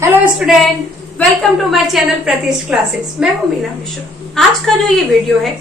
Hello student, welcome to my channel Pratish classes. मैं हूँ मीना मिश्रा। आज का जो ये वीडियो है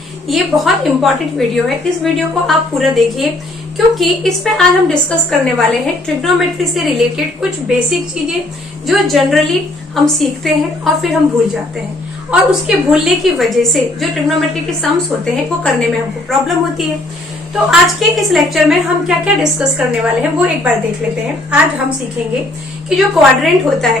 ये बहुत इंपॉर्टेंट वीडियो है। इस वीडियो को आप पूरा देखिए क्योंकि इसमें आज हम डिस्कस करने वाले हैं ट्रिग्नोमेट्री से रिलेटेड कुछ बेसिक चीजें जो जनरली हम सीखते हैं और फिर हम भूल जाते हैं, और उसके भूलने की वजह से जो ट्रिग्नोमेट्री के सम्स होते हैं वो करने में हमको प्रॉब्लम होती है। तो आज के इस लेक्चर में हम क्या क्या डिस्कस करने वाले हैं वो एक बार देख लेते हैं। आज हम सीखेंगे कि जो क्वाड्रेंट होता है,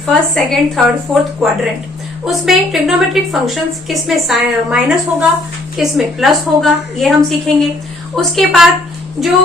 first, second, third, fourth quadrant, उसमें ट्रिग्नोमेट्रिक फंक्शंस किसमें माइनस होगा, किसमें प्लस होगा, ये हम सीखेंगे। उसके बाद जो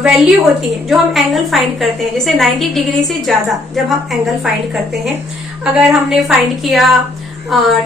वैल्यू होती है, जो हम एंगल फाइंड करते हैं, जैसे 90 डिग्री से ज्यादा जब हम एंगल फाइंड करते हैं, अगर हमने फाइंड किया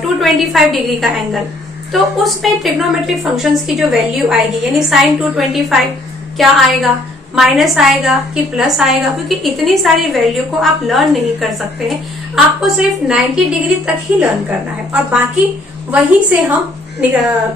225 डिग्री का एंगल, तो उसमें ट्रिग्नोमेट्रिक फंक्शंस की जो वैल्यू आएगी, यानी साइन 225 क्या आएगा, माइनस आएगा कि प्लस आएगा, क्योंकि इतनी सारी वैल्यू को आप लर्न नहीं कर सकते हैं। आपको सिर्फ 90 डिग्री तक ही लर्न करना है और बाकी वहीं से हम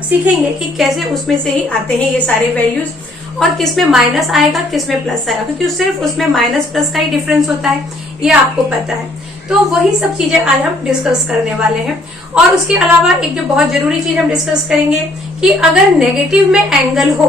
सीखेंगे कि कैसे उसमें से ही आते हैं ये सारे वैल्यूज, और किसमें माइनस आएगा किसमें प्लस आएगा, क्योंकि सिर्फ उसमें माइनस प्लस का ही डिफरेंस होता है, ये आपको पता है। तो वही सब चीजें आज हम डिस्कस करने वाले हैं। और उसके अलावा एक जो बहुत जरूरी चीज हम डिस्कस करेंगे कि अगर नेगेटिव में एंगल हो,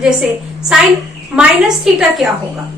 जैसे साइन माइनस थीटा क्या होगा,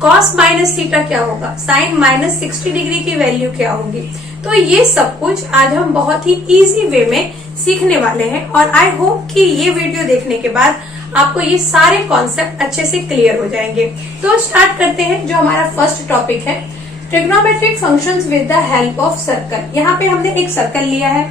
कॉस माइनस थीटा क्या होगा, साइन माइनस 60 डिग्री की वैल्यू क्या होगी। तो ये सब कुछ आज हम बहुत ही इजी वे में सीखने वाले हैं, और आई होप कि ये वीडियो देखने के बाद आपको ये सारे कॉन्सेप्ट अच्छे से क्लियर हो जाएंगे। तो स्टार्ट करते हैं। जो हमारा फर्स्ट टॉपिक है, trigonometric functions with the help of circle. यहाँ पे हमने एक सर्कल लिया है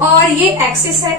और ये एक्सिस है,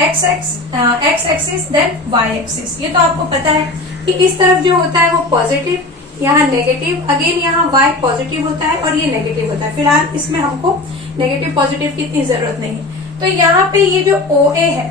X axis then Y axis. ये तो आपको पता है कि इस तरफ जो होता है वो पॉजिटिव, यहाँ नेगेटिव, अगेन यहाँ वाई पॉजिटिव होता है और ये नेगेटिव होता है। फिलहाल इसमें हमको नेगेटिव पॉजिटिव की इतनी जरूरत नहीं है। तो यहाँ पे ये जो OA है,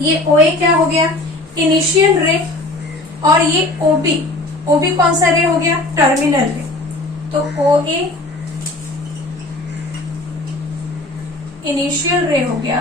ये OA क्या हो गया, इनिशियल रे, और ये OB कौन सा रे हो गया, टर्मिनल रे। तो OA इनिशियल रे हो गया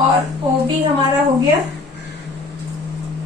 और OB हमारा हो गया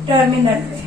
टर्मिनल रे।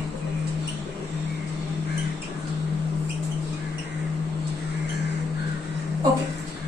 ओके,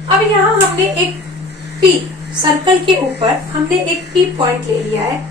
अब यहां हमने एक P सर्कल के ऊपर हमने एक P पॉइंट ले लिया है।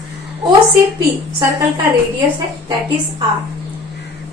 O से P सर्कल का रेडियस है, दैट इज R।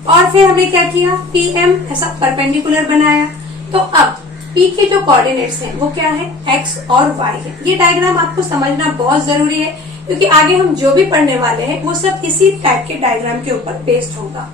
और फिर हमने क्या किया, PM ऐसा परपेंडिकुलर बनाया। तो अब P के जो कोऑर्डिनेट्स हैं वो क्या है, X और Y है। ये डायग्राम आपको समझना बहुत जरूरी है क्योंकि आगे हम जो भी पढ़ने वाले हैं वो सब इसी टाइप के डायग्राम के ऊपर बेस्ड होगा।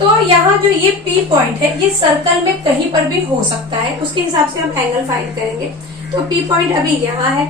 तो यहाँ जो ये P पॉइंट है ये सर्कल में कहीं पर भी हो सकता है, उसके हिसाब से हम एंगल फाइंड करेंगे। तो P पॉइंट अभी यहाँ है,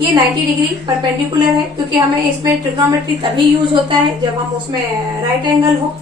ये 90 डिग्री परपेंडिकुलर है, क्योंकि हमें इसमें ट्रिग्नोमेट्री तभी यूज होता है जब हम उसमें राइट एंगल हो।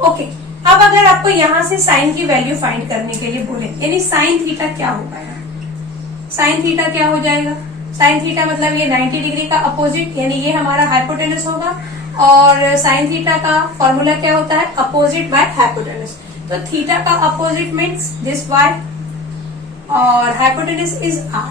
ओके, अब अगर आपको यहाँ से साइन की वैल्यू फाइंड करने के लिए बोले, यानी साइन थीटा क्या होगा, साइन थीटा क्या हो जाएगा, साइन थीटा मतलब ये 90 डिग्री का अपोजिट, यानी ये हमारा हाइपोटेनस होगा, और साइन थीटा का फॉर्मूला क्या होता है, अपोजिट बाय हाइपोटेनस। तो थीटा का अपोजिट मीन्स दिस y और हाइपोटेनस इज r।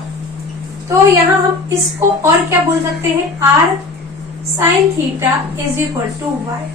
तो यहाँ हम इसको और क्या बोल सकते हैं, r sine theta is equal to y।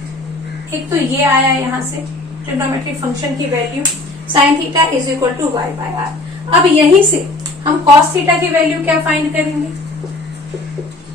एक तो ये आया यहाँ से ट्रिग्नोमेट्रिक फंक्शन की value, sine theta is equal to y by r। अब यहीं से हम कॉस थीटा की वैल्यू क्या फाइंड करेंगे,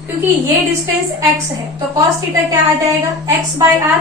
क्योंकि ये डिस्टेंस x है तो कॉस थीटा क्या आ जाएगा, x बाय r,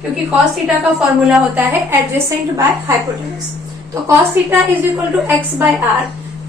क्योंकि कॉस थीटा का फॉर्मूला होता है एडजेसेंट बाय हाइपोटेनस। तो cos theta is equal to x by r।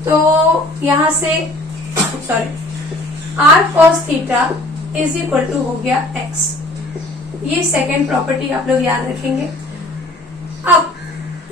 तो यहां से r cos theta is equal to हो गया x। ये सेकेंड प्रॉपर्टी आप लोग याद रखेंगे। अब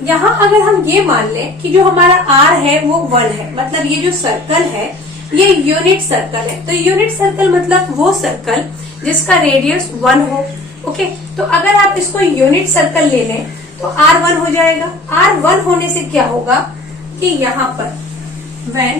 यहाँ अगर हम ये मान लें कि जो हमारा r है वो 1 है, मतलब ये जो सर्कल है ये यूनिट सर्कल है। तो यूनिट सर्कल मतलब वो सर्कल जिसका रेडियस 1 हो। ओके, तो अगर आप इसको यूनिट सर्कल ले लें तो R1 हो जाएगा। R1 होने से क्या होगा कि यहाँ पर when,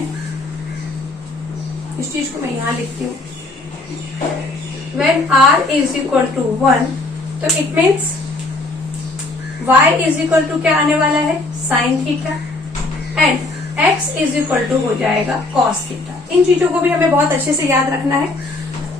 इस चीज को मैं यहाँ लिखती हूँ, when R is equal to 1, तो it means y is equal to क्या आने वाला है, sine theta, and x is equal to हो जाएगा cos थीटा। इन चीजों को भी हमें बहुत अच्छे से याद रखना है।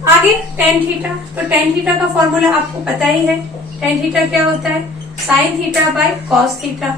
आगे टेन थीटा, तो टेन थीटा का फॉर्मूला आपको पता ही है, टेन थीटा क्या होता है, sine theta by cos theta.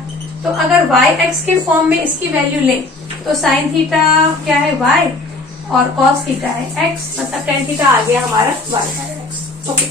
तो अगर y x के फॉर्म में इसकी वैल्यू लें तो साइन थीटा क्या है y और कॉस थीटा है x, मतलब टेन थीटा आ गया हमारा y बाय x। ओके,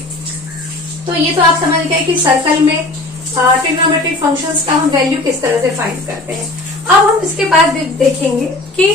तो ये तो आप समझ गए कि सर्कल में ट्रिग्नोमेट्रिक फंक्शंस का हम वैल्यू किस तरह से फाइंड करते हैं। अब हम इसके बाद देखेंगे कि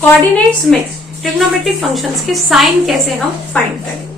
कोऑर्डिनेट्स में ट्रिग्नोमेट्रिक फंक्शंस के साइन कैसे हम फाइंड करेंगे।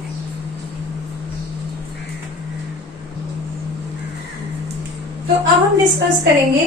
तो अब हम डिस्कस करेंगे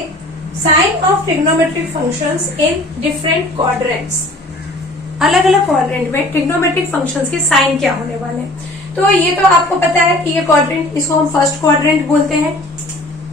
sign of trigonometric functions in different quadrants. अलग अलग क्वाड्रेंट में ट्रिग्नोमेट्रिक फंक्शंस के साइन क्या होने वाले हैं। तो ये तो आपको पता है कि ये क्वाड्रेंट, इसको हम फर्स्ट क्वाड्रेंट बोलते हैं,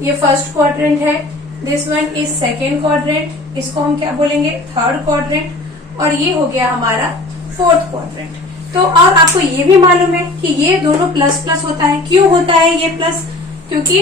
ये फर्स्ट क्वाड्रेंट है। This one is second quadrant, इसको हम क्या बोलेंगे, थर्ड क्वाड्रेंट, और ये हो गया हमारा फोर्थ क्वाड्रेंट। तो और आपको ये भी मालूम है कि ये दोनों प्लस प्लस होता है। क्यों होता है ये प्लस, क्योंकि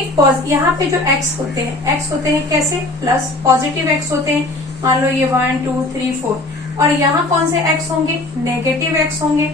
यहाँ पे जो x होते हैं कैसे, प्लस पॉजिटिव x होते हैं। मान लो ये 1 2 3 4, और यहाँ कौन से x होंगे, नेगेटिव x होंगे।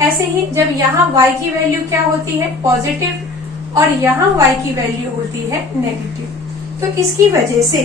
ऐसे ही जब यहाँ y की वैल्यू क्या होती है, पॉजिटिव, और यहाँ y की वैल्यू होती है नेगेटिव, तो इसकी वजह से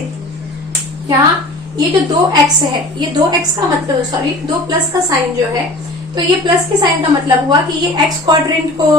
यहाँ ये जो 2x है, ये 2x का मतलब, सॉरी 2 प्लस का साइन जो है, तो ये प्लस के साइन का मतलब हुआ कि ये x क्वाड्रेंट को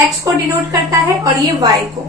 x को डिनोट करता है और ये y को।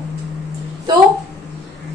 तो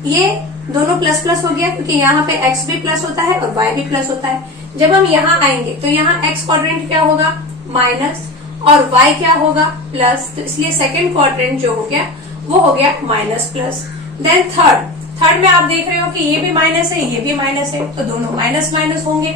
ये दोनों प्लस प्लस हो गया, क्योंकि यहाँ पे x भी प्लस होता है और y भी प्लस होता है। जब हम यहाँ आएंगे तो यहाँ x क्वाड्रेंट क्या होगा, माइनस, और y क्या होगा, प्लस। तो इसलिए सेकेंड क्वाड्रेंट जो हो गया वो हो गया माइनस प्लस। देन थर्ड में आप देख रहे हो कि ये भी माइनस है, ये भी माइनस है, तो दोनों माइनस माइनस होंगे।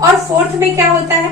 और फोर्थ में क्या होता है,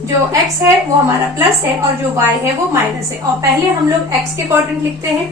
जो x है वो हमारा प्लस है और जो y है वो माइनस है। और पहले हम लोग x के कोऑर्डिनेट लिखते हैं,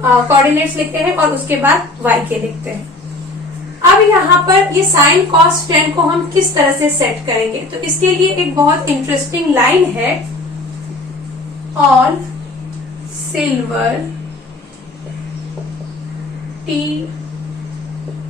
कोऑर्डिनेट्स लिखते हैं, और उसके बाद y के लिखते हैं। अब यहाँ पर ये साइन कॉस टेन को हम किस तरह से सेट करेंगे, तो इसके लिए एक बहुत इंटरेस्टिंग लाइन है, all silver tea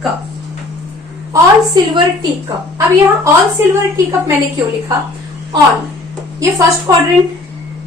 cup, all silver tea cup. अब यहाँ ऑल सिल्वर टी कप मैंने क्यों लिखा, ऑल, ये first quadrant,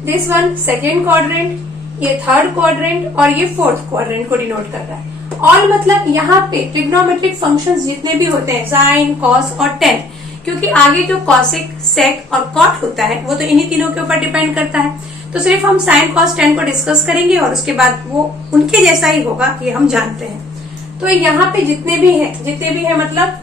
this one second quadrant, ये थर्ड क्वाड्रेंट, और ये फोर्थ क्वाड्रेंट को डिनोट कर रहा है। ऑल मतलब यहाँ पे ट्रिग्नोमेट्रिक फंक्शंस जितने भी होते हैं, साइन कॉस और टेन, क्योंकि आगे जो कॉसिक सेक और कॉट होता है वो तो इन्हीं तीनों के ऊपर डिपेंड करता है। तो सिर्फ हम साइन कॉस टेन को डिस्कस करेंगे और उसके बाद वो उनके जैसा ही होगा, ये हम जानते हैं। तो यहाँ पे जितने भी हैं मतलब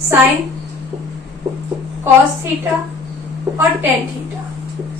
साइन कॉस थीटा और टेन थीटा,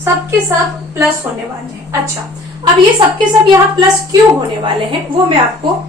सबके सब प्लस होने वाले हैं। अच्छा, अब ये सबके सब यहाँ प्लस क्यों होने वाले हैं वो मैं आपको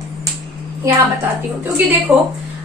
यहाँ बताती हूँ। क्योंकि देखो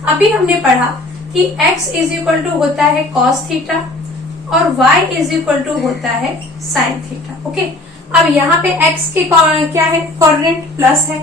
अभी हमने पढ़ा कि x इज इक्वल टू होता है कॉस थीटा और y इज इक्वल टू होता है साइन थीटा। ओके, अब यहाँ पे x के क्या है, कोऑर्डिनेट प्लस है,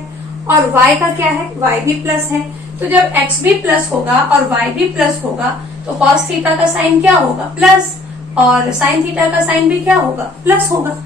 और y का क्या है, y भी प्लस है। तो जब x भी प्लस होगा और y भी प्लस होगा तो कॉस थीटा का साइन क्या होगा, प्लस, और साइन थीटा का साइन भी क्या होगा, प्लस होगा।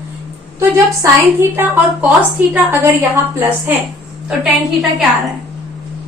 तो जब साइन थीटा और कॉस थीटा अगर यहाँ प्लस है तो टेन थीटा क्या आ रहा है,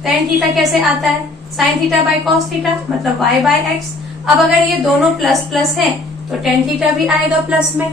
टेन थीटा कैसे आता है, sine theta by cos theta, मतलब y बाय एक्स। अब अगर ये दोनों प्लस प्लस है तो टेन थीटा भी आएगा प्लस में।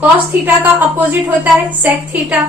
कॉस थीटा का अपोजिट होता है सेक थीटा,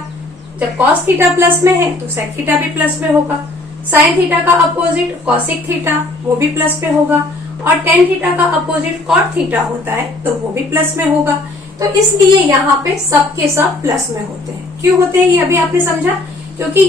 जब कॉस थीटा प्लस में है तो सेक थीटा भी प्लस में होगा। साइन थीटा का अपोजिट कॉसिक थीटा, वो भी प्लस में होगा, और टेन थीटा का अपोजिट कॉट थीटा होता है तो वो भी प्लस में होगा। तो इसलिए यहाँ पे सब के सब प्लस में होते हैं। क्यों होते हैं ये अभी आपने समझा, क्योंकि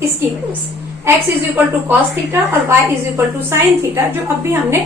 इसकी वजह से x is equal to cos theta और y is equal to sine theta, जो अभी हमने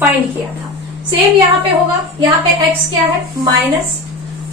फाइंड किया था। सेम यहाँ पे होगा, यहाँ पे x क्या है, माइनस,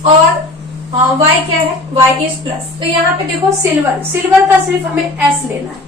और y क्या है, y इज प्लस। तो यहाँ पे देखो सिल्वर का सिर्फ हमें s लेना है,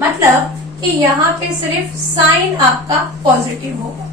मतलब कि यहाँ पे सिर्फ साइन आपका पॉजिटिव होगा,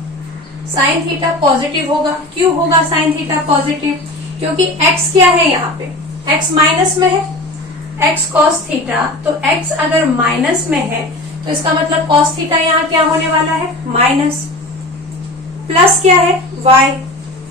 साइन थीटा पॉजिटिव होगा। क्यों होगा साइन थीटा पॉजिटिव, क्योंकि x क्या है, यहाँ पे x माइनस में है, x cos थीटा, तो x अगर माइनस में है तो इसका मतलब cos थीटा यहाँ क्या होने वाला है, माइनस, प्लस क्या है y,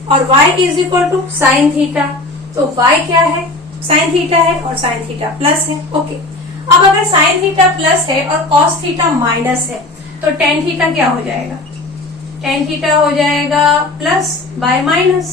और y is equal to sine theta, तो y क्या है, साइन थीटा है और साइन थीटा प्लस है। ओके, अब अगर साइन थीटा प्लस है और cos थीटा माइनस है तो टेन थीटा क्या हो जाएगा, टेन थीटा हो जाएगा प्लस बाय माइनस।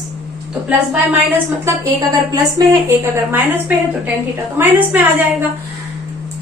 तो प्लस बाय माइनस मतलब एक अगर प्लस में है एक अगर माइनस में है तो टेन थीटा तो माइनस में आ जाएगा।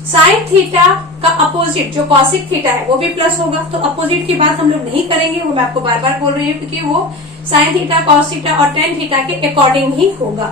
साइन थीटा का अपोजिट जो कॉसिक थीटा है वो भी प्लस होगा। तो अपोजिट की बात हम लोग नहीं करेंगे, वो मैं आपको बार बार बोल रही हूँ क्योंकि वो साइन थीटा कॉस थीटा और टेन थीटा के अकॉर्डिंग ही होगा।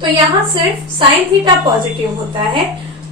तो यहाँ सिर्फ साइन थीटा पॉजिटिव होता है,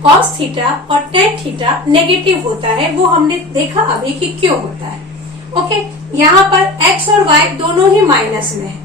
कॉस थीटा और टेन थीटा नेगेटिव होता है। वो हमने देखा अभी कि क्यों होता है। ओके, यहाँ पर एक्स और वाई दोनों ही माइनस में है,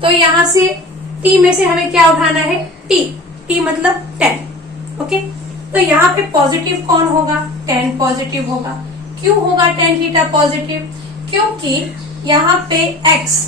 तो यहाँ से टी में से हमें क्या उठाना है, टी मतलब 10। ओके, तो यहाँ पे पॉजिटिव कौन होगा, 10 पॉजिटिव होगा। क्यों होगा 10 थीटा पॉजिटिव, क्योंकि यहाँ पे x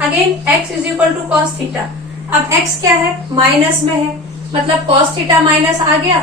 again x is equal to cos theta. अब x क्या है, माइनस में है, मतलब कॉस थीटा माइनस आ गया,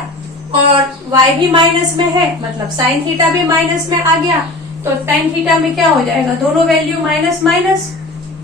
और y भी माइनस में है मतलब साइन थीटा भी माइनस में आ गया। तो टेन थीटा में क्या हो जाएगा, दोनों वैल्यू माइनस माइनस,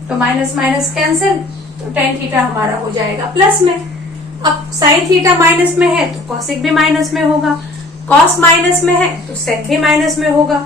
तो माइनस माइनस कैंसिल, तो टेन थीटा हमारा हो जाएगा प्लस में। अब साइन थीटा माइनस में है तो कॉसिक भी माइनस में होगा, कॉस माइनस में है तो सेक भी माइनस में होगा,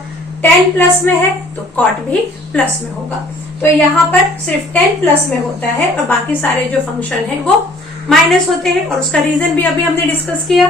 टेन प्लस में है तो कॉट भी प्लस में होगा। तो यहाँ पर सिर्फ 10 प्लस में होता है और बाकी सारे जो फंक्शन है वो माइनस होते हैं, और उसका रीजन भी अभी हमने डिस्कस किया।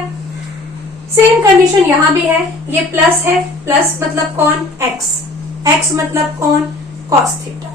सेम कंडीशन यहाँ भी है, ये प्लस है, प्लस मतलब कौन, एक्स मतलब कौन, कॉस थीटा,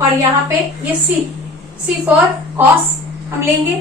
और यहाँ पे ये सी फॉर कॉस हम लेंगे,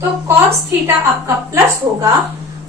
तो कॉस थीटा आपका प्लस होगा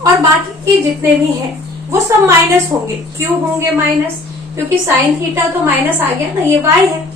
और बाकी के जितने भी हैं वो सब माइनस होंगे। क्यों होंगे माइनस, क्योंकि साइन थीटा तो माइनस आ गया ना, ये y है,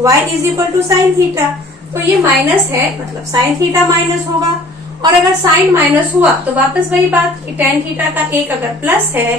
y is equal to sine theta, तो ये माइनस है मतलब साइन थीटा माइनस होगा। और अगर साइन माइनस हुआ तो वापस वही बात कि टेन थीटा का एक अगर प्लस है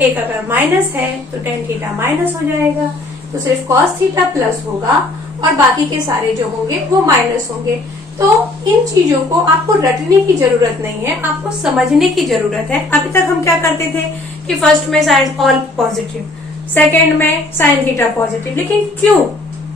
एक अगर माइनस है तो टेन थीटा माइनस हो जाएगा। तो सिर्फ कॉस थीटा प्लस होगा और बाकी के सारे जो होंगे वो माइनस होंगे। तो इन चीजों को आपको रटने की जरूरत नहीं है, आपको समझने की जरूरत है। अभी तक हम क्या करते थे कि फर्स्ट में साइन ऑल पॉजिटिव, सेकेंड में साइन थीटा पॉजिटिव, लेकिन क्यों,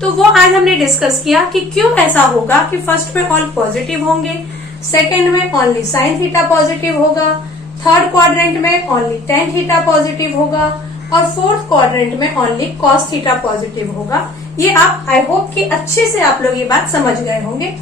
तो वो आज हमने डिस्कस किया कि क्यों ऐसा होगा कि फर्स्ट में ऑल पॉजिटिव होंगे, सेकेंड में ओनली साइन थीटा पॉजिटिव होगा, थर्ड क्वाड्रेंट में ओनली टेन थीटा पॉजिटिव होगा, और फोर्थ क्वाड्रेंट में ओनली कॉस थीटा पॉजिटिव होगा। ये आप आई होप कि अच्छे से आप लोग ये बात समझ गए होंगे।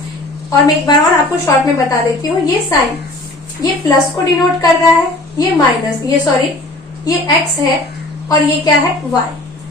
और मैं एक बार और आपको शॉर्ट में बता देती हूँ, ये साइन ये प्लस को डिनोट कर रहा है, ये माइनस ये एक्स है और ये क्या है, वाई।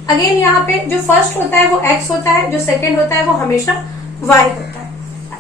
अगेन यहाँ पे जो फर्स्ट होता है वो एक्स होता है, जो सेकेंड होता है वो हमेशा वाई होता है।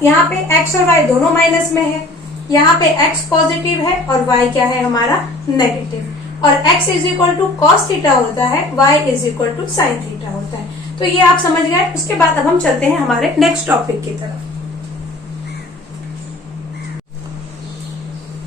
यहाँ पे एक्स और वाई दोनों माइनस में है, यहाँ पे एक्स पॉजिटिव है और वाई क्या है हमारा नेगेटिव, और x is equal to cos theta होता है, y is equal to sine theta होता है। तो ये आप समझ गए। उसके बाद अब हम चलते हैं हमारे नेक्स्ट टॉपिक की तरफ।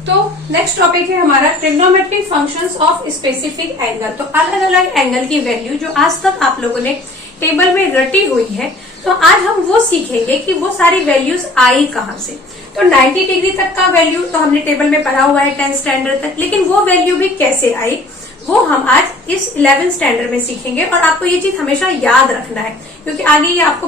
तो नेक्स्ट टॉपिक है हमारा trigonometric functions of specific angle. तो अलग अलग एंगल की वैल्यू जो आज तक आप लोगों ने टेबल में रटी हुई है, तो आज हम वो सीखेंगे कि वो सारी वैल्यूज आई कहाँ से। तो 90 डिग्री तक का वैल्यू तो हमने टेबल में पढ़ा हुआ है 10 स्टैंडर्ड तक, लेकिन वो वैल्यू भी कैसे आई वो हम आज इस 11 स्टैंडर्ड में सीखेंगे। और आपको ये चीज हमेशा याद रखना है क्योंकि आगे ये आपको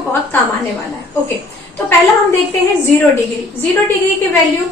बहुत काम आने वाला है। ओके, तो पहला हम देखते हैं 0 डिग्री। 0 डिग्री की वैल्यू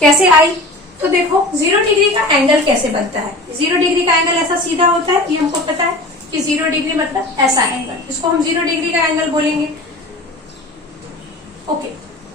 कैसे आई, तो देखो 0 डिग्री का एंगल कैसे बनता है। 0 डिग्री का एंगल ऐसा सीधा होता है, ये हमको पता है कि 0 डिग्री मतलब ऐसा एंगल, इसको हम 0 डिग्री का एंगल बोलेंगे। ओके,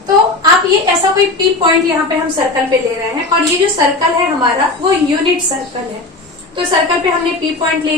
तो आप ये ऐसा कोई पी पॉइंट यहाँ पे हम सर्कल पे ले रहे हैं, और ये जो सर्कल है हमारा वो यूनिट सर्कल है। तो सर्कल पे हमने पी पॉइंट ले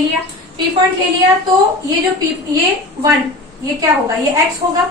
लिया, तो ये जो ये 1 ये क्या होगा, ये x होगा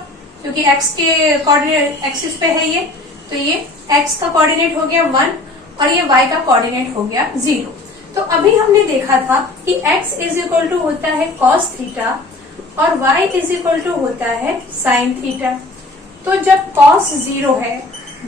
क्योंकि x के कोऑर्डिनेट एक्सिस पे है ये, तो ये x का कोऑर्डिनेट हो गया 1 और ये y का कोऑर्डिनेट हो गया 0। तो अभी हमने देखा था कि x इज इक्वल टू होता है कॉस थीटा और y इज इक्वल टू होता है साइन थीटा। तो जब cos 0 है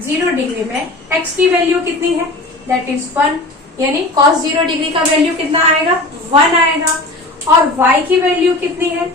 0 डिग्री में x की वैल्यू कितनी है, दैट इज 1, यानी cos 0 डिग्री का वैल्यू कितना आएगा, 1 आएगा। और y की वैल्यू कितनी है,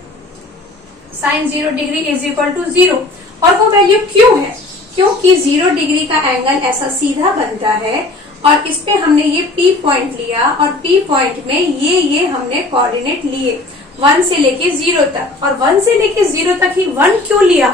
sin 0 degree is equal to 0। और वो वैल्यू क्यों है, क्योंकि 0 डिग्री का एंगल ऐसा सीधा बनता है और इस पे हमने ये P पॉइंट लिया और P पॉइंट में ये हमने कोऑर्डिनेट लिए 1 से लेके 0 तक। और 1 से लेके 0 तक ही 1 क्यों लिया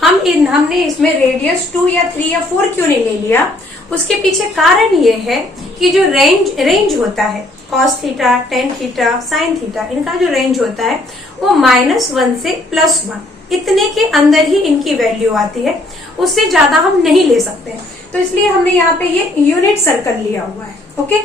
हमने इसमें रेडियस 2 या 3 या 4 क्यों नहीं ले लिया, उसके पीछे कारण ये है कि जो रेंज होता है cos theta, tan theta, sine theta, इनका जो रेंज होता है वो -1 से +1, इतने के अंदर ही इनकी वैल्यू आती है, उससे ज्यादा हम नहीं ले सकते हैं। तो इसलिए हमने यहाँ पे ये यूनिट सर्कल लिया हुआ है। ओके,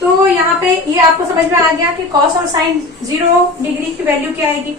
तो यहाँ पे ये आपको समझ में आ गया कि कॉस और साइन 0 डिग्री की वैल्यू क्या आएगी।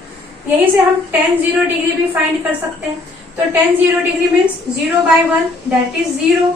यहीं से हम tan 0 डिग्री भी फाइंड कर सकते हैं। तो tan 0 degree means 0/1 that is 0।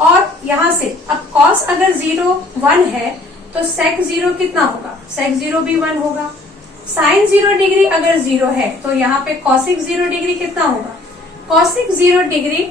और यहां से अब cos अगर 0 1 है तो sec 0 कितना होगा, sec 0 भी 1 होगा। sin 0 डिग्री अगर 0 है तो यहाँ पे cosic 0 डिग्री कितना होगा, cosic 0 डिग्री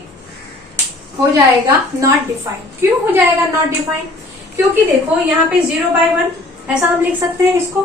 हो जाएगा नॉट डिफाइंड। क्यों हो जाएगा नॉट डिफाइंड, क्योंकि देखो यहाँ पे 0/1 ऐसा हम लिख सकते हैं इसको,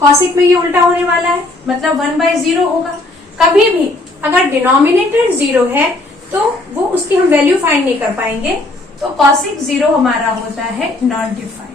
cosic में ये उल्टा होने वाला है मतलब 1/0 होगा। कभी भी अगर डिनोमिनेटर 0 है तो वो उसकी हम वैल्यू फाइंड नहीं कर पाएंगे, तो cosic 0 हमारा होता है नॉट डिफाइंड।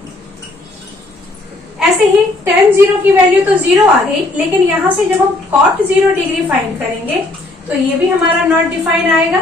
ऐसे ही tan 0 की वैल्यू तो 0 आ गई, लेकिन यहां से जब हम cot 0 डिग्री फाइंड करेंगे तो ये भी हमारा नॉट डिफाइंड आएगा।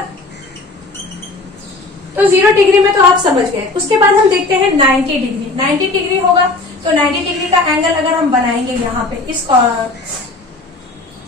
तो 0 डिग्री में तो आप समझ गए। उसके बाद हम देखते हैं 90 डिग्री। 90 डिग्री होगा तो 90 डिग्री का एंगल अगर हम बनाएंगे यहाँ पे इस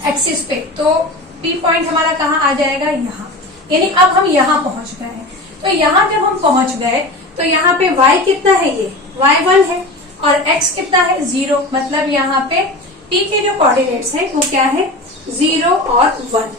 एक्सिस पे, तो P पॉइंट हमारा कहाँ आ जाएगा, यहाँ। यानी अब हम यहाँ पहुंच गए हैं। तो यहाँ जब हम पहुंच गए तो यहाँ पे y कितना है, ये y1 है और x कितना है 0, मतलब यहाँ पे P के जो कोऑर्डिनेट्स हैं वो क्या है 0 और 1।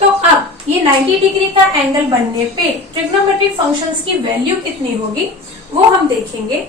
तो अब ये 90 डिग्री का एंगल बनने पे ट्रिग्नोमेट्रिक फंक्शंस की वैल्यू कितनी होगी वो हम देखेंगे।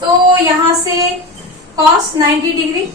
तो यहाँ से cos 90 डिग्री,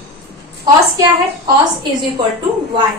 cos क्या है, cos is equal to y।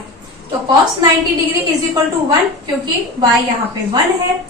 तो cos 90 degree is equal to 1 क्योंकि y यहाँ पे 1 है।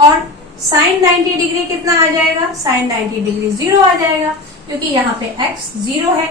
और sin 90 डिग्री कितना आ जाएगा, sin 90 डिग्री 0 आ जाएगा क्योंकि यहाँ पे x 0 है।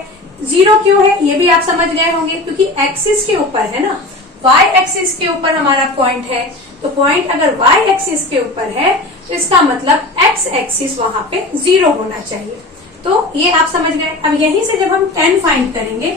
0 क्यों है ये भी आप समझ गए होंगे, क्योंकि एक्सिस के ऊपर है ना, y एक्सिस के ऊपर हमारा पॉइंट है। तो पॉइंट अगर y एक्सिस के ऊपर है तो इसका मतलब x एक्सिस वहां पे 0 होना चाहिए। तो ये आप समझ गए। अब यहीं से जब हम tan फाइंड करेंगे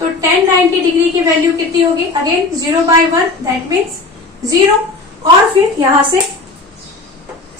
तो tan 90 डिग्री की वैल्यू कितनी होगी, अगेन 0/1 दैट मीन्स 0। और फिर यहाँ से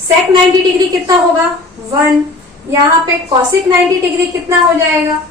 sec 90 डिग्री कितना होगा 1। यहाँ पे cosic 90 डिग्री कितना हो जाएगा,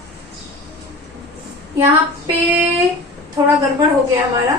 यहाँ पे थोड़ा गड़बड़ हो गया हमारा,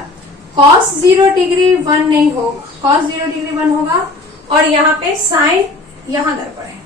cos 0 डिग्री 1 नहीं होगा, cos 0 डिग्री 1 होगा। और यहाँ पे sin, यहाँ गड़बड़ है,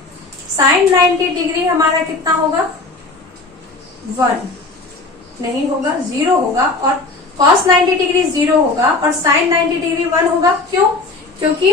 sin 90 डिग्री हमारा कितना होगा 1 नहीं होगा 0 होगा। और cos 90 डिग्री 0 होगा और sin 90 डिग्री 1 होगा। क्यों, क्योंकि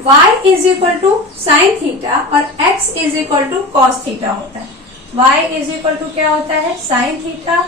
y is equal to sine theta और x is equal to cos theta होता है। y इज इक्वल टू क्या होता है साइन थीटा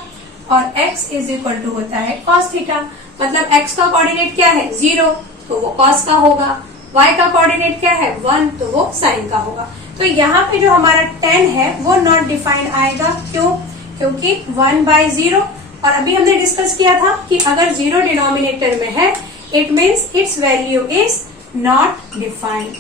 और x इज इक्वल टू होता है कॉस थीटा। मतलब x का कोऑर्डिनेट क्या है 0 तो वो कॉस का होगा, y का कोऑर्डिनेट क्या है 1 तो वो साइन का होगा। तो यहाँ पे जो हमारा tan है वो नॉट डिफाइंड आएगा। क्यों, क्योंकि 1/0। और अभी हमने डिस्कस किया था कि अगर 0 डिनोमिनेटर में है it means it's value is not defined.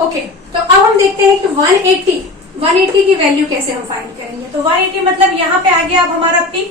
Okay, तो अब हम देखते हैं कि 180 की वैल्यू कैसे हम फाइंड करेंगे। तो 180 मतलब यहाँ पे आ गया अब हमारा P,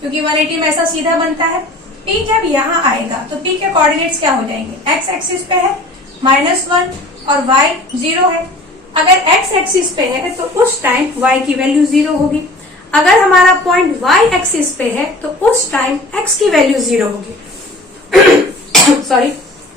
क्योंकि 180 में ऐसा सीधा बनता है। P जब यहाँ आएगा तो P के कोऑर्डिनेट्स क्या हो जाएंगे, x एक्सिस पे है -1 और y 0 है। अगर x एक्सिस पे है तो उस टाइम y की वैल्यू 0 होगी। अगर हमारा पॉइंट y एक्सिस पे है तो उस टाइम x की वैल्यू 0 होगी। सॉरी,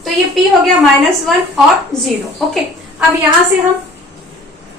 तो ये P हो गया -1 और 0। ओके, अब यहां से हम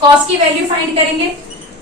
cos की वैल्यू फाइंड करेंगे।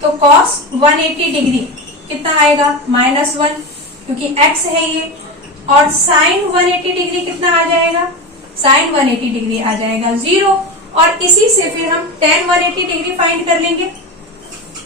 तो cos 180 डिग्री कितना आएगा -1 क्योंकि x है ये। और sin 180 डिग्री कितना आ जाएगा, sin 180 डिग्री आ जाएगा 0। और इसी से फिर हम tan 180 डिग्री फाइंड कर लेंगे।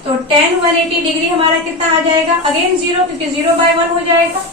तो tan 180 डिग्री हमारा कितना आ जाएगा, अगेन 0 क्योंकि 0/1 हो जाएगा।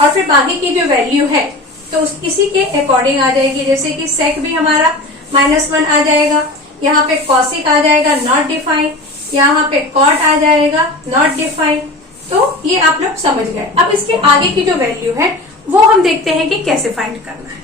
और फिर बाकी की जो वैल्यू है तो इसी के अकॉर्डिंग आ जाएगी। जैसे कि sec भी हमारा -1 आ जाएगा, यहाँ पे cosic आ जाएगा नॉट डिफाइंड, यहाँ पे cot आ जाएगा नॉट डिफाइंड। तो ये आप लोग समझ गए। अब इसके आगे की जो वैल्यू है वो हम देखते हैं कि कैसे फाइंड करना है।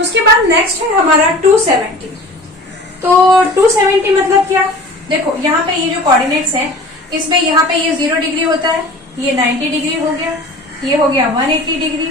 उसके बाद नेक्स्ट है हमारा 270। तो 270 मतलब क्या, देखो यहाँ पे ये जो कोऑर्डिनेट्स हैं इसमें यहाँ पे ये 0 डिग्री होता है, ये 90 डिग्री हो गया, ये हो गया 180 डिग्री,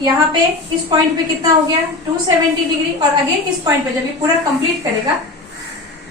यहाँ पे इस पॉइंट पे कितना हो गया 270 डिग्री। और अगेन इस पॉइंट पे जब ये पूरा कंप्लीट करेगा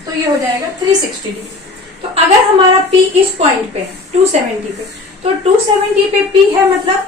तो ये हो जाएगा 360 डिग्री। तो अगर हमारा P इस पॉइंट पे है 270 पे, तो 270 पे P है मतलब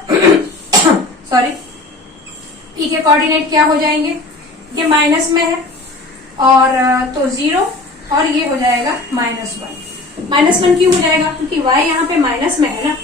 सॉरी P के कोऑर्डिनेट क्या हो जाएंगे, ये माइनस में है और तो 0 और ये हो जाएगा -1। -1 क्यों हो जाएगा, क्योंकि y यहाँ पे माइनस में है ना।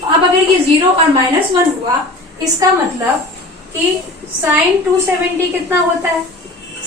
तो अब अगर ये 0 और -1 हुआ, इसका मतलब कि साइन 270 कितना होता है,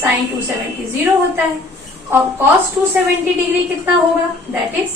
साइन 270 0 होता है और कॉस 270 डिग्री कितना होगा, दैट इज,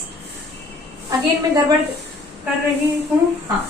अगेन मैं गड़बड़ कर रही हूँ, हाँ,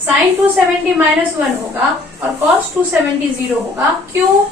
साइन 270 -1 होगा और कॉस 270 0 होगा। क्यों,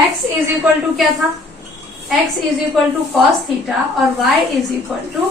x इज इक्वल टू क्या था, x is equal to cos theta और y is equal to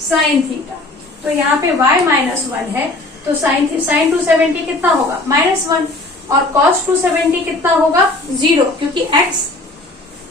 sine theta. तो यहाँ पे y -1 है, तो साइन 270 कितना होगा, -1 और cos 270 कितना होगा, 0, क्योंकि x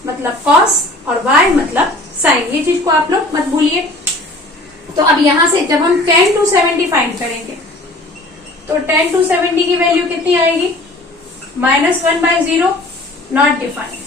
मतलब cos और y मतलब sin, ये चीज को आप लोग मत भूलिए। तो अब यहां से जब हम tan 270 फाइंड करेंगे तो tan 270 की वैल्यू कितनी आएगी, -1/0, not defined.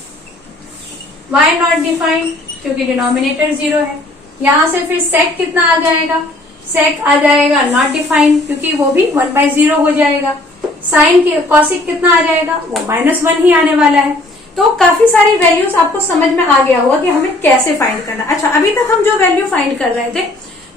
y not defined क्योंकि डिनोमिनेटर 0 है। यहां से फिर sec कितना आ जाएगा, sec आ जाएगा नॉट डिफाइंड क्योंकि वो भी 1/0 हो जाएगा। साइन के कॉसिक कितना आ जाएगा, वो -1 ही आने वाला है। तो काफी सारी वैल्यूज आपको समझ में आ गया होगा कि हमें कैसे फाइंड करना। अच्छा, अभी तक हम जो वैल्यू फाइंड कर रहे थे,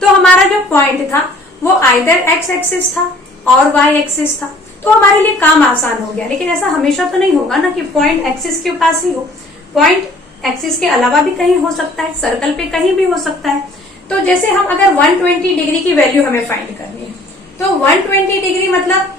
तो हमारा जो पॉइंट था वो आइदर x एक्सिस था और y एक्सिस था, तो हमारे लिए काम आसान हो गया। लेकिन ऐसा हमेशा तो नहीं होगा ना कि पॉइंट एक्सिस के पास ही हो, पॉइंट एक्सिस के अलावा भी कहीं हो सकता है, सर्कल पे कहीं भी हो सकता है। तो जैसे हम अगर 120 डिग्री की वैल्यू हमें फाइंड करनी है, तो 120 डिग्री मतलब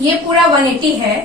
ये पूरा 180 है,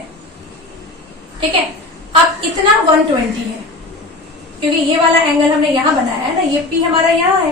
ठीक है। अब इतना 120 है क्योंकि ये वाला एंगल हमने यहां बनाया है ना, ये P हमारा यहाँ है,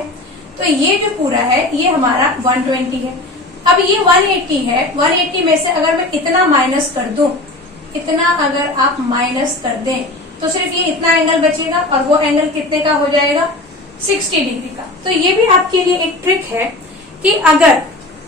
तो ये जो पूरा है ये हमारा 120 है। अब ये 180 है, 180 में से अगर मैं इतना माइनस कर दूं, इतना अगर आप माइनस कर दें तो सिर्फ ये इतना एंगल बचेगा और वो एंगल कितने का हो जाएगा, 60 डिग्री का। तो ये भी आपके लिए एक ट्रिक है कि अगर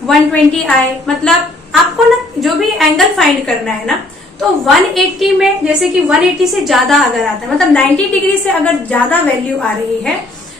120 आए, मतलब आपको ना जो भी एंगल फाइंड करना है ना, तो 180 में जैसे कि 180 से ज्यादा अगर आता है, मतलब 90 डिग्री से अगर ज्यादा वैल्यू आ रही है,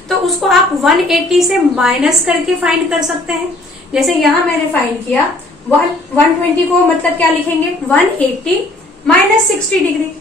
तो उसको आप 180 से माइनस करके फाइंड कर सकते हैं। जैसे यहाँ मैंने फाइंड किया 120 को, मतलब क्या लिखेंगे, 180 माइनस 60 डिग्री।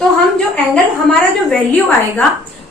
तो हम जो एंगल, हमारा जो वैल्यू आएगा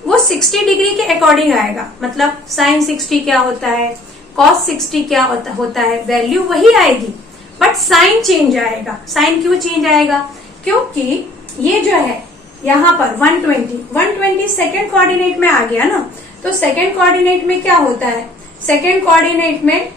वो 60 डिग्री के अकॉर्डिंग आएगा। मतलब साइन 60 क्या होता है, कॉस 60 क्या होता है, वैल्यू वही आएगी, बट साइन चेंज आएगा। साइन क्यों चेंज आएगा, क्योंकि ये जो है यहाँ पर 120 सेकेंड कोऑर्डिनेट में आ गया ना, तो सेकेंड कोऑर्डिनेट में क्या होता है, सेकेंड कोऑर्डिनेट में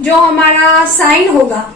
जो हमारा साइन होगा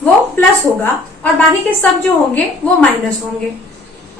वो प्लस होगा और बाकी के सब जो होंगे वो माइनस होंगे।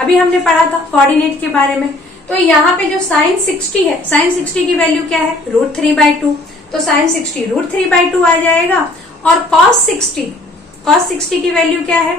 अभी हमने पढ़ा था कोऑर्डिनेट के बारे में। तो यहाँ पे जो साइन 60 है, साइन 60 की वैल्यू क्या है, √3/2, तो साइन 60 √3/2 आ जाएगा। और cos 60 की वैल्यू क्या है,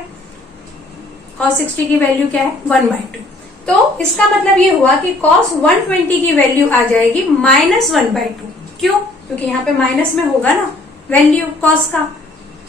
cos 60 की वैल्यू क्या है, 1/2। तो इसका मतलब ये हुआ कि cos 120 की वैल्यू आ जाएगी -1/2। क्यों, क्योंकि यहाँ पे माइनस में होगा ना वैल्यू cos का।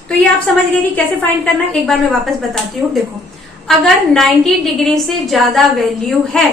तो ये आप समझ गए कि कैसे फाइंड करना है। एक बार मैं वापस बताती हूँ। देखो, अगर 90 डिग्री से ज्यादा वैल्यू है,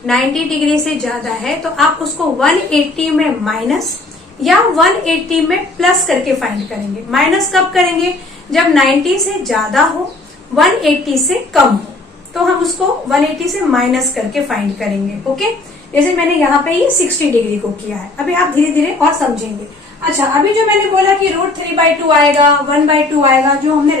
90 डिग्री से ज्यादा है, तो आप उसको 180 में माइनस या 180 में प्लस करके फाइंड करेंगे। माइनस कब करेंगे, जब 90 से ज्यादा हो, 180 से कम हो, तो हम उसको 180 से माइनस करके फाइंड करेंगे। ओके, जैसे मैंने यहाँ पे ये 60 डिग्री को किया है। अभी आप धीरे धीरे और समझेंगे। अच्छा, अभी जो मैंने बोला कि √3/2 आएगा, 1/2 आएगा, जो हमने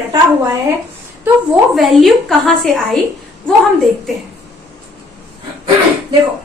रटा हुआ है, तो वो वैल्यू कहाँ से आई वो हम देखते हैं। देखो,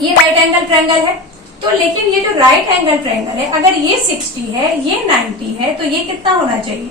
ये राइट एंगल ट्रायंगल है, तो लेकिन ये जो राइट एंगल ट्रायंगल है, अगर ये 60 है, ये 90 है, तो ये कितना होना चाहिए,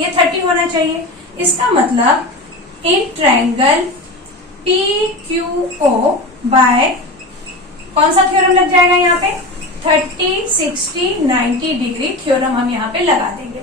ये 30 होना चाहिए। इसका मतलब इन ट्रायंगल PQO बाय कौन सा थ्योरम लग जाएगा यहाँ पे, 30, 60, 90 डिग्री थ्योरम हम यहाँ पे लगा देंगे।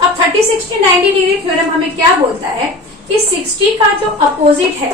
अब 30, 60, 90 डिग्री थ्योरम हमें क्या बोलता है कि 60 का जो अपोजिट है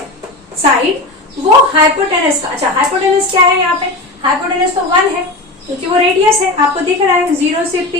साइड, वो हाइपोटेनस का, अच्छा हाइपोटेनस क्या है यहाँ पे, हाइपोटेनस तो 1 है क्योंकि वो रेडियस है, आपको दिख रहा है 0 से P,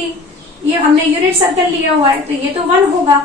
ये हमने यूनिट सर्कल लिया हुआ है, तो ये तो 1 होगा।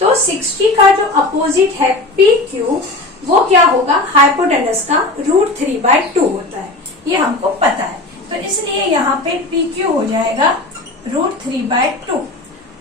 तो 60 का जो अपोजिट है PQ, वो क्या होगा, हाइपोटेनस का √3/2 होता है, ये हमको पता है। तो इसलिए यहाँ पे PQ हो जाएगा √3/2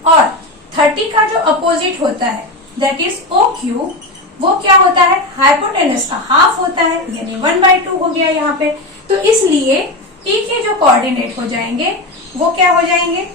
और 30 का जो अपोजिट होता है दैट इज OQ, वो क्या होता है, हाइपोटेनस का हाफ होता है, यानी 1/2 हो गया यहाँ पे। तो इसलिए P के जो कोऑर्डिनेट हो जाएंगे वो क्या हो जाएंगे,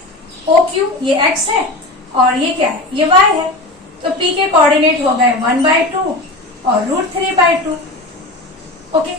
OQ ये x है और ये क्या है, ये y है। तो P के कोऑर्डिनेट हो गए 1/2 और √3/2। ओके,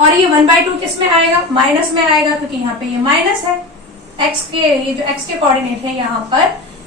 और ये 1/2 किस में आएगा, माइनस में आएगा, क्योंकि यहाँ पे ये माइनस है, x के ये जो x के कोऑर्डिनेट है यहाँ पर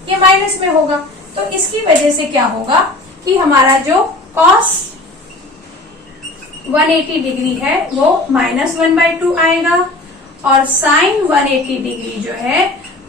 ये माइनस में होगा। तो इसकी वजह से क्या होगा कि हमारा जो cos 180 डिग्री है वो -1/2 आएगा और sin 180 डिग्री जो है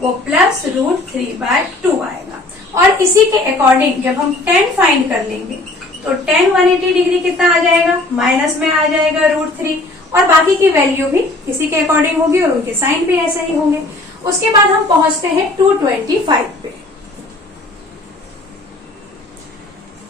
वो प्लस √3/2 आएगा। और इसी के अकॉर्डिंग जब हम tan फाइंड कर लेंगे तो tan 180 डिग्री कितना आ जाएगा, माइनस में आ जाएगा √3, और बाकी की वैल्यू भी इसी के अकॉर्डिंग होगी और उनके साइन भी ऐसे ही होंगे। उसके बाद हम पहुंचते हैं 225 पे।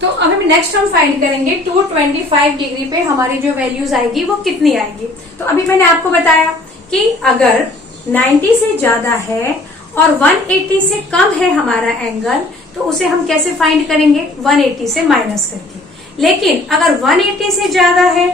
तो अब हम नेक्स्ट हम फाइंड करेंगे 225 डिग्री पे हमारी जो वैल्यूज आएगी वो कितनी आएगी। तो अभी मैंने आपको बताया कि अगर 90 से ज्यादा है और 180 से कम है हमारा एंगल, तो उसे हम कैसे फाइंड करेंगे, 180 से माइनस करके। लेकिन अगर 180 से ज्यादा है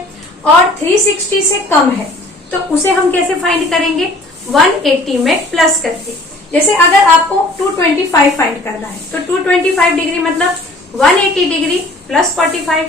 और 360 से कम है तो उसे हम कैसे फाइंड करेंगे, 180 में प्लस करके। जैसे अगर आपको 225 फाइंड करना है तो 225 डिग्री मतलब 180 डिग्री प्लस 45।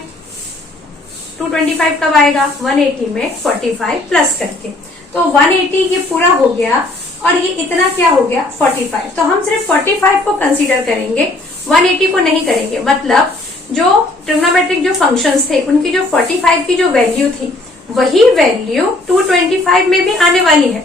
225 कब आएगा, 180 में 45 प्लस करके। तो 180 ये पूरा हो गया और ये इतना क्या हो गया, 45। तो हम सिर्फ 45 को कंसीडर करेंगे, 180 को नहीं करेंगे। मतलब जो ट्रिग्नोमेट्रिक जो फंक्शंस थे उनकी जो 45 की जो वैल्यू थी वही वैल्यू 225 में भी आने वाली है,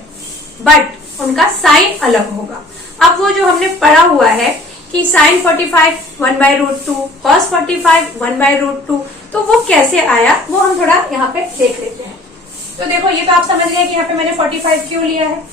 बट उनका साइन अलग होगा। अब वो जो हमने पढ़ा हुआ है कि sin 45 1/√2, cos 45 1/√2, तो वो कैसे आया वो हम थोड़ा यहाँ पे देख लेते हैं। तो देखो ये तो आप समझ गए कि यहाँ पे मैंने 45 क्यों लिया है,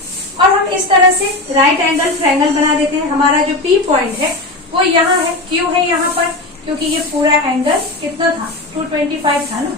और हम इस तरह से राइट एंगल ट्रायंगल बना देते हैं। हमारा जो P पॉइंट है वो यहाँ है, क्यों है यहाँ पर, क्योंकि ये पूरा एंगल कितना था, 225 था ना।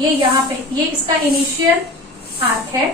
ये यहाँ पे ये इसका इनिशियल आर्क है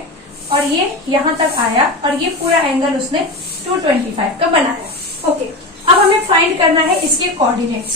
और ये यहाँ तक आया और ये पूरा एंगल उसने 225 का बनाया। ओके, अब हमें फाइंड करना है इसके कोऑर्डिनेट्स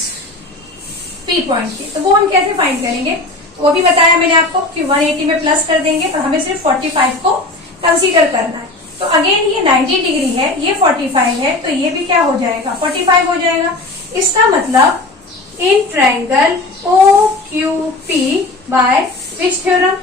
P पॉइंट के। तो वो हम कैसे फाइंड करेंगे, वो भी बताया मैंने आपको कि 180 में प्लस कर देंगे और हमें सिर्फ 45 को कंसीडर करना है। तो अगेन ये 90 डिग्री है, ये 45 है, तो ये भी क्या हो जाएगा, 45 हो जाएगा। इसका मतलब in triangle OQP by which theorem,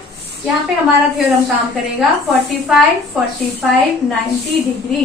यहाँ पे हमारा थ्योरम काम करेगा 45 45 90 डिग्री।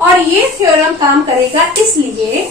और ये थ्योरम काम करेगा इसलिए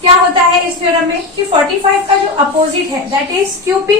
क्या होता है इस थ्योरम में कि 45 का जो अपोजिट है दैट इज QP,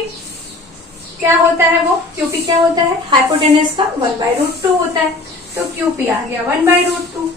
क्या होता है वो, QP क्या होता है, हाइपोटेनस का 1/√2 होता है। तो QP आ गया 1/√2।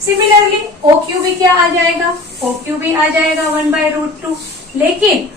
सिमिलरली OQ भी क्या आ जाएगा, OQ भी आ जाएगा 1/√2। लेकिन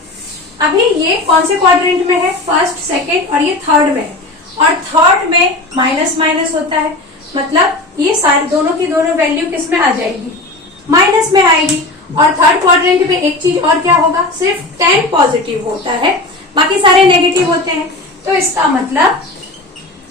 अभी ये कौन से क्वाड्रेंट में है, फर्स्ट, सेकेंड और ये थर्ड में है, और थर्ड में माइनस माइनस होता है, मतलब ये सारे दोनों की दोनों वैल्यू किस में आ जाएगी, माइनस में आएगी। और थर्ड क्वाड्रेंट में एक चीज और क्या होगा, सिर्फ 10 पॉजिटिव होता है, बाकी सारे नेगेटिव होते हैं। तो इसका मतलब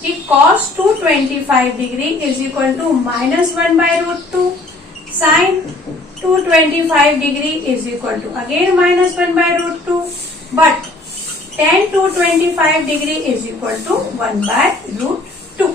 कि cos 225 degree is equal to -1/√2, sin 225 degree is equal to again -1/√2, but tan 225 degree is equal to 1/√2।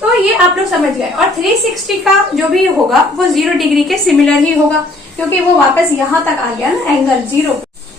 तो ये आप लोग समझ गए। और 360 का जो भी होगा वो 0 डिग्री के सिमिलर ही होगा, क्योंकि वो वापस यहाँ तक आ गया ना एंगल 0।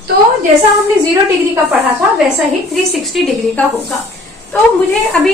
तो जैसा हमने 0 डिग्री का पढ़ा था वैसा ही 360 डिग्री का होगा। तो मुझे अभी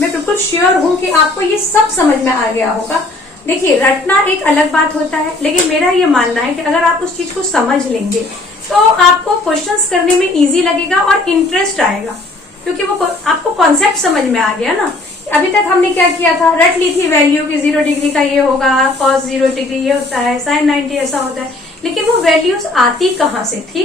मैं बिल्कुल श्योर हूँ कि आपको ये सब समझ में आ गया होगा। देखिए, रटना एक अलग बात होता है, लेकिन मेरा ये मानना है कि अगर आप उस चीज को समझ लेंगे तो आपको क्वेश्चंस करने में इजी लगेगा और इंटरेस्ट आएगा, क्योंकि वो आपको कॉन्सेप्ट समझ में आ गया ना। अभी तक हमने क्या किया था, रट ली थी वैल्यू कि 0 डिग्री का ये होगा, cos 0 डिग्री ये होता है, sin 90 ऐसा होता है, लेकिन वो वैल्यूज आती कहाँ से थी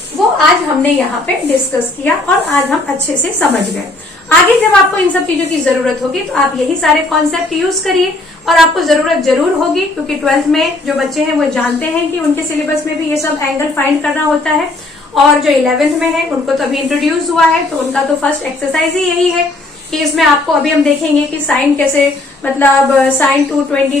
वो आज हमने यहाँ पे डिस्कस किया और आज हम अच्छे से समझ गए। आगे जब आपको इन सब चीजों की जरूरत होगी तो आप यही सारे कॉन्सेप्ट यूज करिए, और आपको जरूरत जरूर होगी, क्योंकि 12th में जो बच्चे हैं वो जानते हैं कि उनके सिलेबस में भी ये सब एंगल फाइंड करना होता है। और जो 11th में है उनको तो अभी इंट्रोड्यूस हुआ है, तो उनका तो फर्स्ट एक्सरसाइज ही यही है कि इसमें आपको अभी हम देखेंगे कि साइन कैसे, मतलब साइन 220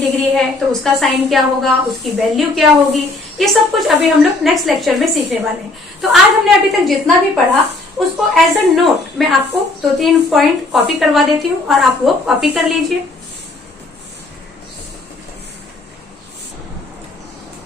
डिग्री है तो उसका साइन क्या होगा, उसकी वैल्यू क्या होगी, ये सब कुछ अभी हम लोग नेक्स्ट लेक्चर में सीखने वाले हैं। तो आज हमने अभी तक जितना भी पढ़ा उसको एज अ नोट मैं आपको 2-3 पॉइंट कॉपी करवा देती हूँ और आप वो कॉपी कर लीजिए।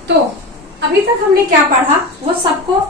तो अभी तक हमने क्या पढ़ा वो सबको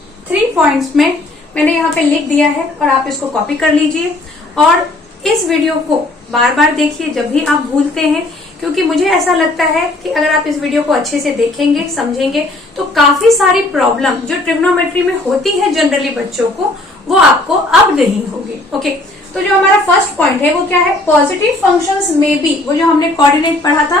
3 पॉइंट्स में मैंने यहाँ पे लिख दिया है और आप इसको कॉपी कर लीजिए और इस वीडियो को बार बार देखिए जब भी आप भूलते हैं, क्योंकि मुझे ऐसा लगता है कि अगर आप इस वीडियो को अच्छे से देखेंगे, समझेंगे, तो काफी सारी प्रॉब्लम जो ट्रिग्नोमेट्री में होती है जनरली बच्चों को, वो आपको अब नहीं होगी। ओके, तो जो हमारा फर्स्ट पॉइंट है वो क्या है, पॉजिटिव फंक्शंस में भी, वो जो हमने कोऑर्डिनेट पढ़ा था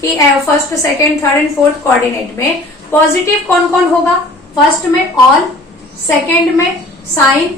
कि first, second, third and fourth coordinate में पॉजिटिव कौन कौन होगा, फर्स्ट में ऑल, सेकंड में साइन,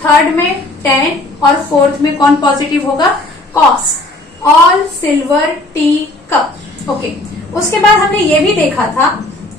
थर्ड में tan और फोर्थ में कौन पॉजिटिव होगा, cos, all, silver, T, cup. Okay, उसके बाद हमने ये भी देखा था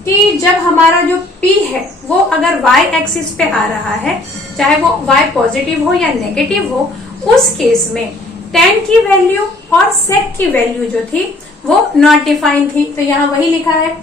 कि जब हमारा जो P है वो अगर y एक्सिस पे आ रहा है, चाहे वो y पॉजिटिव हो या नेगेटिव हो, उस केस में tan की वैल्यू और sec की वैल्यू जो थी वो नॉट डिफाइन थी। तो यहाँ वही लिखा है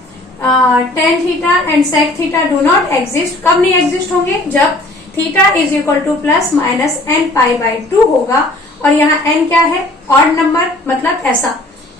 tan theta and sec theta do not exist. कब नहीं एग्जिस्ट होंगे, जब theta is equal two plus minus n pi by 2 होगा, और यहाँ n क्या है, ऑड नंबर, मतलब ऐसा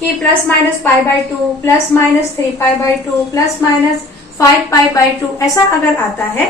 कि plus minus pi by 2, plus minus 3 pi by 2, plus minus 5 pi by 2, ऐसा अगर आता है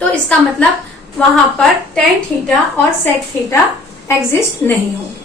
तो इसका मतलब वहां पर tan थीटा और sec थीटा एग्जिस्ट नहीं होंगे।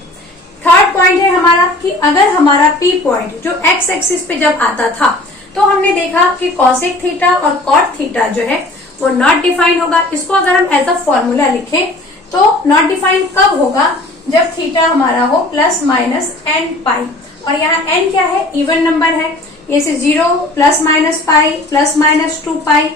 थर्ड पॉइंट है हमारा कि अगर हमारा P पॉइंट जो x एक्सिस पे जब आता था तो हमने देखा कि cosec थीटा और cot थीटा जो है वो नॉट डिफाइन होगा। इसको अगर हम एज अ फॉर्मूला लिखें तो नॉट डिफाइन कब होगा, जब थीटा हमारा हो प्लस माइनस n पाई, और यहाँ n क्या है, इवन नंबर है, ये से 0 plus minus pi plus minus 2 पाई,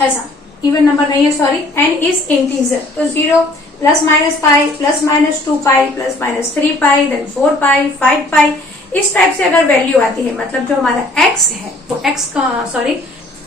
ऐसा इवन नंबर नहीं है, सॉरी, n इज इंटीजर, तो 0 plus minus pi plus minus 2 pi plus minus 3 पाई देन 4 पाई 5 पाई, इस टाइप से अगर वैल्यू आती है, मतलब जो हमारा x है वो x का, सॉरी,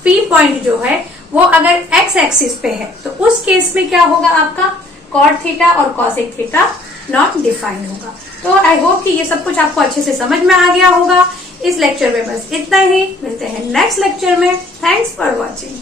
P पॉइंट जो है वो अगर x एक्सिस पे है तो उस केस में क्या होगा, आपका कॉट थीटा और कॉसेक थीटा नॉट डिफाइंड होगा। तो आई होप कि ये सब कुछ आपको अच्छे से समझ में आ गया होगा। इस लेक्चर में बस इतना ही, मिलते हैं नेक्स्ट लेक्चर में। Thanks for watching.